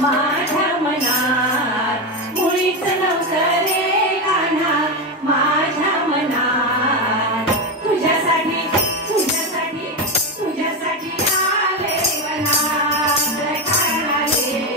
माझ्या मनात मुळीच नव्हतं रे कान्हा माझ्या मनात तुझ्यासाठी तुझ्यासाठी तुझ्यासाठी आले वनात कान्हा रे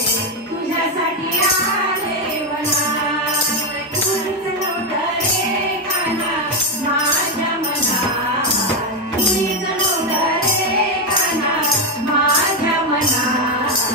तुझ्यासाठी आले वनात मुळीच नव्हतं रे कान्हा माझ्या मनात मुळीच नव्हतं रे कान्हा माझ्या मनात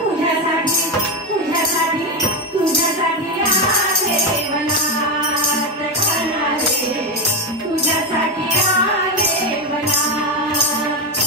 तुझ्यासाठी तुझ्यासाठी तुझ्यासाठी आले वनात कान्हा रे तुझ्यासाठी आले वनात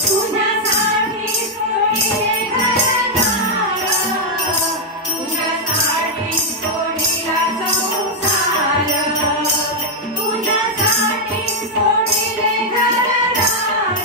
तुझ्यासाठी सोडिले घरदार तुझ्यासाठी सोडिला संसार तुझ्यासाठी सोडिले घरदार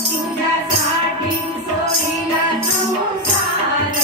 तुझ्यासाठी सोडिला संसार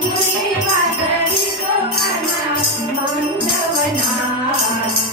मुली वाजवी तो कान्हा मंदवनात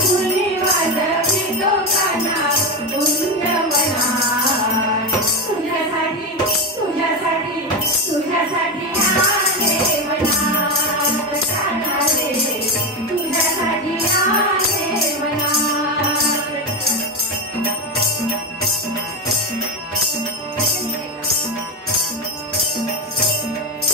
मुली वाजवी तो